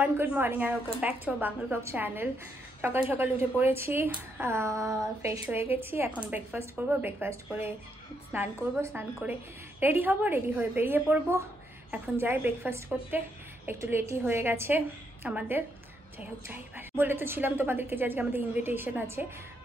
everyone, good morning and welcome back to our Bangal Vlog channel. সকাল সকাল উঠে পড়েছি, ফ্রেশ হয়ে গেছি। এখন ব্রেকফাস্ট করব, ব্রেকফাস্ট করে স্নান করব, স্নান করে রেডি হব, রেডি হয়ে বেরিয়ে পড়ব। এখন যাই ব্রেকফাস্ট করতে, একটু লেটই হয়ে গেছে আমাদের। যাই হোক, যাই এবার। বলে তো ছিলাম তোমাদেরকে যে আজকে আমাদের ইনভিটেশন আছে,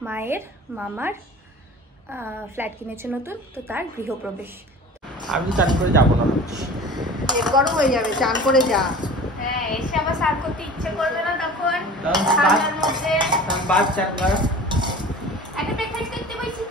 মায়ের মামার ফ্ল্যাট কিনেছে নতুন, তো তার গৃহপ্রবেশ। আমি চান করে যাবো না, গরম হয়ে যাবে, চান করে যা। হ্যাঁ, এসে আবার স্নান করতে ইচ্ছে করবে না তখন ঠান্ডার মধ্যে। একটা ব্রেকফাস্ট করতে বলছি,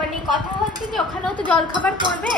মানে কথা হচ্ছে যে ওখানেও তো জল খাবার করবে।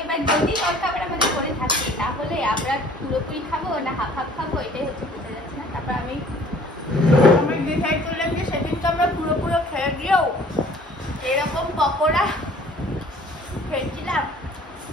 এবার যদি জল খাবার আমাদের করে থাকে তাহলে আমরা পুরোপুরি খাবো না হাফ হাফ খাবো, এটাই হচ্ছে বুঝতে যাচ্ছে না। তারপর আমরা ডিসাইড করলাম যে সেদিনকে আমরা পুরো খেয়ে গিয়েও এরকম পকোড়া খেয়েছিলাম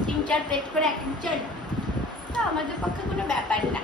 3-4 প্লেট করে এক একজন, তো আমাদের পক্ষে কোনো ব্যাপার না।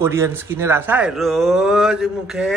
কোরিয়ান স্কিনের আশায় রোজ মুখে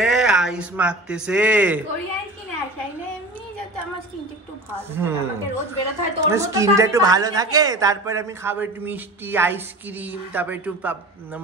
আইস মাখতেছে। কোরিয়ান স্কিনে আসাই না, এমনি যাতে আমার স্কিনটা একটু ভালো থাকে, আমাকে রোজ বেরোতে হয়, তোর মতো স্কিনটা একটু ভালো থাকে। তারপর আমি খাবো একটু মিষ্টি আইসক্রিম, তারপর একটু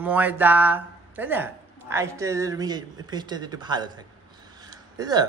ময়দা, তাই না? আইসটা ফেসটা একটু ভালো থাকে, তাই তো?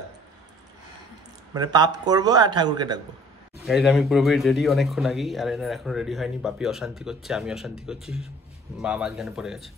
মানে পাপ করবো আর ঠাকুরকে ডাকবো। গাইজ, আমি পুরোপুরি রেডি অনেকক্ষণ আগেই, আর এনার এখনো রেডি হয়নি। বাপি অশান্তি করছে, আমি অশান্তি করছি, মা মাঝখানে পড়ে গেছে।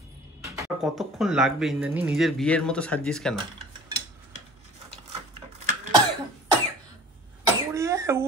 কতক্ষণ লাগবে ইন্দ্রাণী? নিজের বিয়ের মতো সাজিস কেন?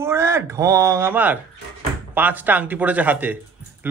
ওরে ঢং! আমার 5টা আংটি পড়েছে হাতে,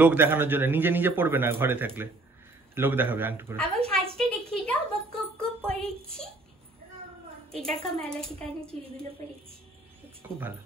লোক দেখানোর জন্য। নিজে নিজে পড়বে না, ঘরে থাকলে লোক দেখাবে আংটি পরে। আমি সাজতে দেখি দাও, বককু পড়েছি, এটা মেলা ঠিকানে চুড়িগুলো পড়েছি, খুব ভালো।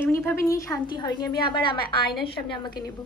এমনি ভাবে নিয়ে শান্তি হয়নি, আমি আবার আমার আয়নার সামনে আমাকে নেব।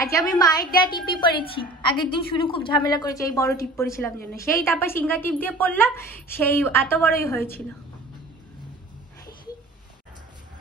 আজকে আমি মায়ের দেওয়া টিপি পরেছি। আগের দিন শুরু খুব ঝামেলা করেছে, এই বড় টিপ পরেছিলাম জন্য, সেই তারপর সিঙ্গার টিপ দিয়ে পরলাম, সেই এত বড়ই হয়েছিল।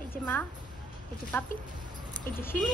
এই যে মা, এই যে পাপি, এই যে শিনি।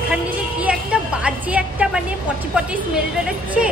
এখান থেকে কি একটা বাজে একটা মানে পটি পটি স্মেল বেরোচ্ছে,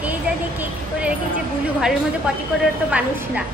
কে জানে কে কি করে রেখেছে। বুলু ঘরের মধ্যে পটি করে তো মানুষ না।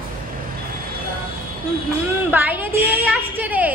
বাইরে দিয়েই আসছে রে,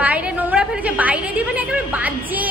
বাইরে নোংরা ফেলেছে, বাইরে দিয়ে মানে একেবারে বাজে।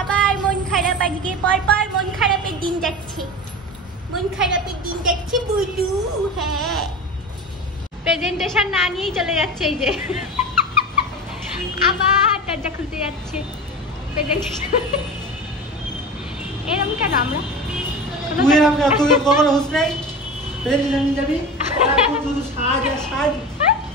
আবার মন খারাপ, আজকে পরপর মন খারাপের দিন যাচ্ছে, মন খারাপের দিন যাচ্ছে বুলু। হ্যাঁ, প্রেজেন্টেশন না নিয়েই চলে যাচ্ছে, এই যে আবার দরজা খুলতে যাচ্ছে প্রেজেন্টেশন। এরকম কেন আমরা?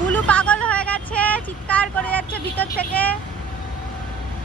বুলু পাগল হয়ে গেছে, চিৎকার করে যাচ্ছে ভিতর থেকে,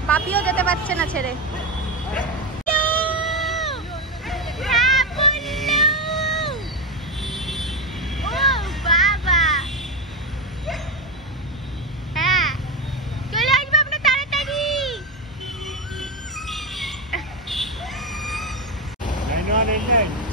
বাপিও যেতে পারছে না ছেড়ে।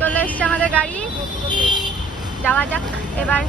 চলে এসছে আমাদের গাড়ি, যাওয়া যাক এবার।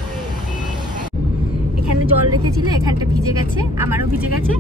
এখানে জল রেখেছিল, এখানটা ভিজে গেছে, আমারও ভিজে গেছে,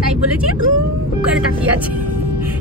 তাই বলেছি করে তাকিয়ে আছে,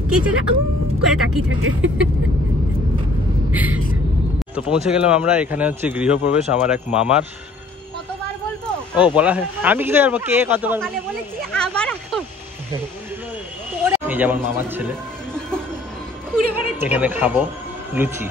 কি যেন করে তাকিয়ে থাকে। তো পৌঁছে গেলাম আমরা। এখানে হচ্ছে গৃহপ্রবেশ আমার এক মামার। কতবার বলবো? ও বলা হয়, আমি কি করবো, কে কতবার বলেছি, আবার এখন এই যে আমার মামার ছেলে। এখানে খাবো লুচি।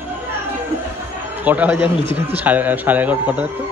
কটা হয় যেন লুচি খাচ্ছি? 11:30 কটা দেখতো,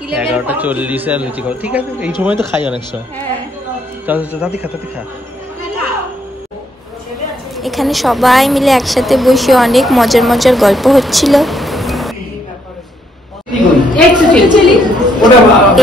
11:40 আর লুচি খাবো। ঠিক আছে, এই সময় তো খাই অনেক সময়। তাতে খা। এখানে সবাই মিলে একসাথে বসে অনেক মজার মজার গল্প হচ্ছিল।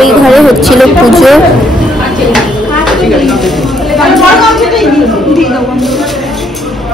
এই ঘরে হচ্ছিল পুজো।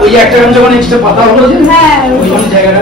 ওই একটা যখন এক্সট্রা পাতা হলো, হ্যাঁ ওই জায়গাটা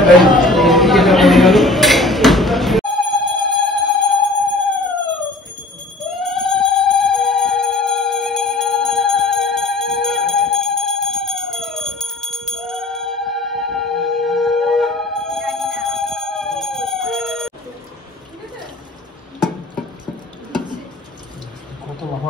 কত বাবা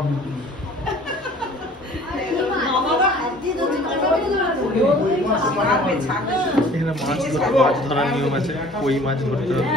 এখানে মাছ ধরার নিয়ম আছে, কই মাছ ধরতে হবে।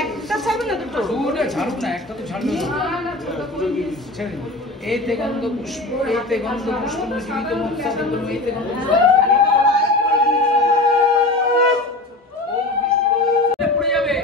একটা ছাড়বে না দুটো? দুটো ছাড়বো না, একটা তো ছাড়লো ছেড়ে দিন। এতে গন্ধ পুষ্প, এতে গন্ধ পুষ্প জীবিত মৎস্য, এতে গন্ধ পুষ্প পড়ে যাবে।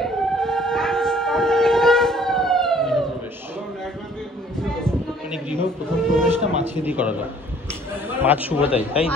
মানে গৃহ প্রথম প্রবেশটা মাছকে দিয়ে করা যায়, মাছ শুভতাই, তাই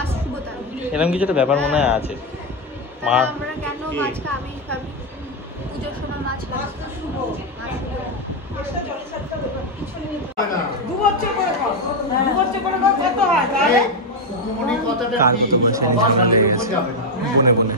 এরকম কিছু একটা ব্যাপার মনে হয় আছে। মা আমরা কেন মাছ খাবি খাবি, পুজোর সময় মাছ খাবি। কার মতো বসে লেগে গেছে বনে বনে।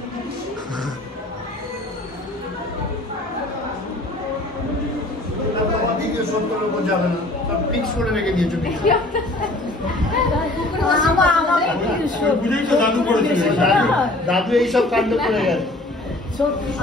দাদু এইসব কাণ্ড করে গেছে,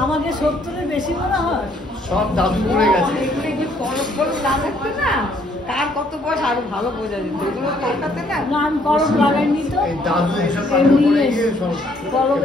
আমাকে 70-এর বেশি মনে হয়। সব দাদু করে গেছে। তার কত বয়স আরো ভালো বোঝা যেত, এগুলো কলকাতা না। না আমি করম লাগাইনি তো, এই দাদু এইসব কাণ্ড করে গিয়ে সব করম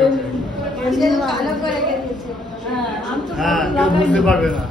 এমনি ভালো করে গেছে। হ্যাঁ আমি তো হ্যাঁ, কেউ বুঝতে পারবে না।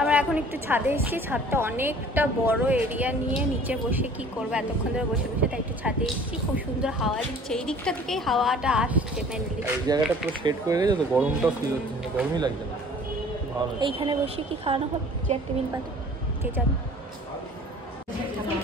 আমরা এখন একটু ছাদে এসেছি, ছাদটা অনেকটা বড় এরিয়া নিয়ে, নিচে বসে কি করবো এতক্ষণ ধরে বসে বসে, তাই একটু ছাদে এসেছি। খুব সুন্দর হাওয়া দিচ্ছে, এই দিকটা থেকেই হাওয়াটা আসছে মেনলি। এই জায়গাটা পুরো সেট করে গেছে তো, গরমটাও ফিল হচ্ছে না, গরমই লাগছে না, ভালো। এইখানে বসে কি খাওয়ানো হবে, চেয়ার টেবিল পাতা কে জানে।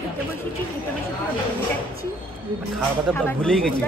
খেতে বসেছি, খেতে বসে পুরো ভুলে যাচ্ছি, খাওয়ার কথা ভুলেই গেছি।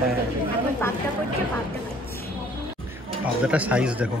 হ্যাঁ এখন পাবদা করছে, পাবদা খাচ্ছি। পাবদাটা সাইজ দেখো,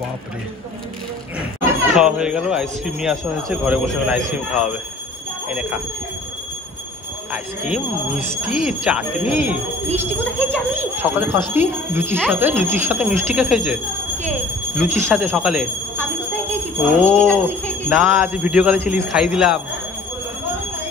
বাপরে। খাওয়া হয়ে গেল, আইসক্রিম নিয়ে আসা হয়েছে, ঘরে বসে এখন আইসক্রিম খাওয়া হবে। এনে খা আইসক্রিম, মিষ্টি, চাটনি। মিষ্টি কোথা খেয়েছি আমি? সকালে খাসনি লুচির সাথে, লুচির সাথে মিষ্টি কে খেয়েছে? কে? লুচির সাথে সকালে। আমি কোথায় খেয়েছি? ও না, তুই ভিডিও কলে ছিলিস, খাই দিলাম।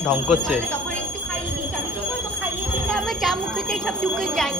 ঢং করছে। তখন একটু খাইয়ে দিয়েছি, আমি কি করবো, খাইয়ে দিলে আমার যা মুখেতে সব ঢুকে যায়।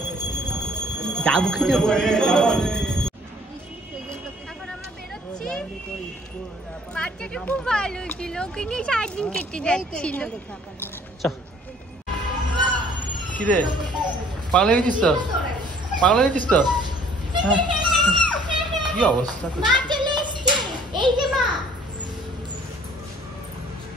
যা মুখে দেবো। এখন আমরা বেরোচ্ছি, বাচ্চাটা খুব ভালো ছিল, ওকে নিয়ে সারাদিন কেটে যাচ্ছিল। কি রে, পাগলা গেছিস তো, পাগলা গেছিস তো? কি অবস্থা, মা চলে এসেছে, এই যে মা।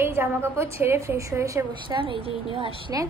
এই জামা কাপড় ছেড়ে ফ্রেশ হয়ে এসে বসলাম, এই যে ইনিও আসলেন।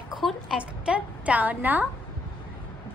এখন একটা টানা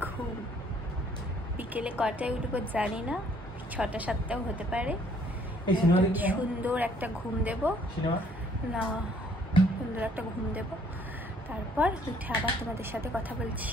ঘুম, বিকেলে কটায় উঠবো জানি না, 6টা-7টাও হতে পারে। সুন্দর একটা ঘুম দেব না, সুন্দর একটা ঘুম দেব, তারপর উঠে আবার তোমাদের সাথে কথা বলছি।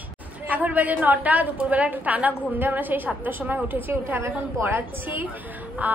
এখন বাজে 9টা, দুপুরবেলা একটা টানা ঘুম দিয়ে আমরা সেই 7টার সময় উঠেছি। উঠে আমি এখন পড়াচ্ছি,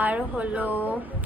আর হলো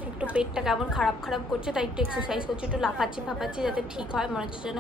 একটু পেটটা কেমন খারাপ খারাপ করছে, তাই একটু এক্সারসাইজ করছি, একটু লাফাচ্ছি ফাপাচ্ছি যাতে ঠিক হয়। মনে হচ্ছে যেন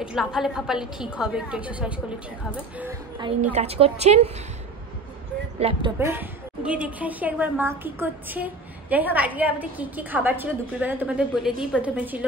একটু লাফালে ফাপালে ঠিক হবে, একটু এক্সারসাইজ করলে ঠিক হবে। আর ইনি কাজ করছেন ল্যাপটপে, গিয়ে দেখে আসি একবার মা কি করছে। যাই হোক, আজকে আমাদের কী কী খাবার ছিল দুপুরবেলা তোমাদের বলে দিই। প্রথমে ছিল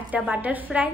একটা butter fry,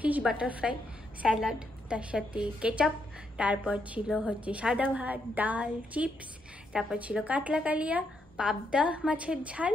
fish butter fry, salad, তার সাথে কেচাপ, তারপর ছিল হচ্ছে সাদা ভাত, ডাল, চিপস, তারপর ছিল কাতলা কালিয়া, পাবদা মাছের ঝাল,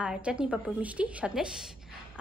আর চাটনি, পাঁপড়, মিষ্টি, সন্দেশ,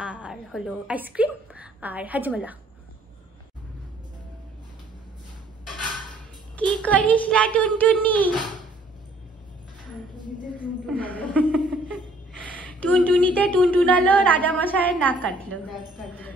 আর হলো আইসক্রিম আর হাজমালা। কি করিস লা টুনটুনি? টুনটুনিতে টুনটুনালো, রাজামশাইয়ের নাক কাটলো।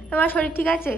তোমার শরীর ঠিক আছে?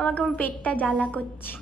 আমাকে আমার পেটটা জ্বালা করছে,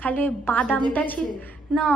খালি ওই বাদামটা ছিল না,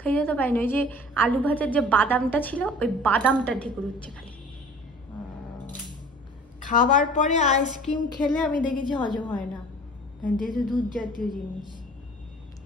খেয়ে যেতে পারিনি। ওই যে আলু ভাজার যে বাদামটা ছিল, ওই বাদামটা ঢেকুর উঠছে খালি। খাবার পরে আইসক্রিম খেলে আমি দেখেছি হজম হয় না, যেহেতু দুধ জাতীয় জিনিস।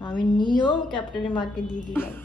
আমি নিয়েও ক্যাপ্টেনের মাকে দিয়ে দিলাম।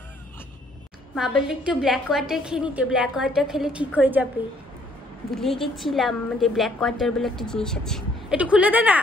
মা বললো একটু ব্ল্যাক ওয়াটার খেয়ে নিতে, ব্ল্যাক ওয়াটার খেলে ঠিক হয়ে যাবে। ভুলিয়ে গেছিলাম আমাদের ব্ল্যাক ওয়াটার বলে একটা জিনিস আছে, একটু খুলে দে না।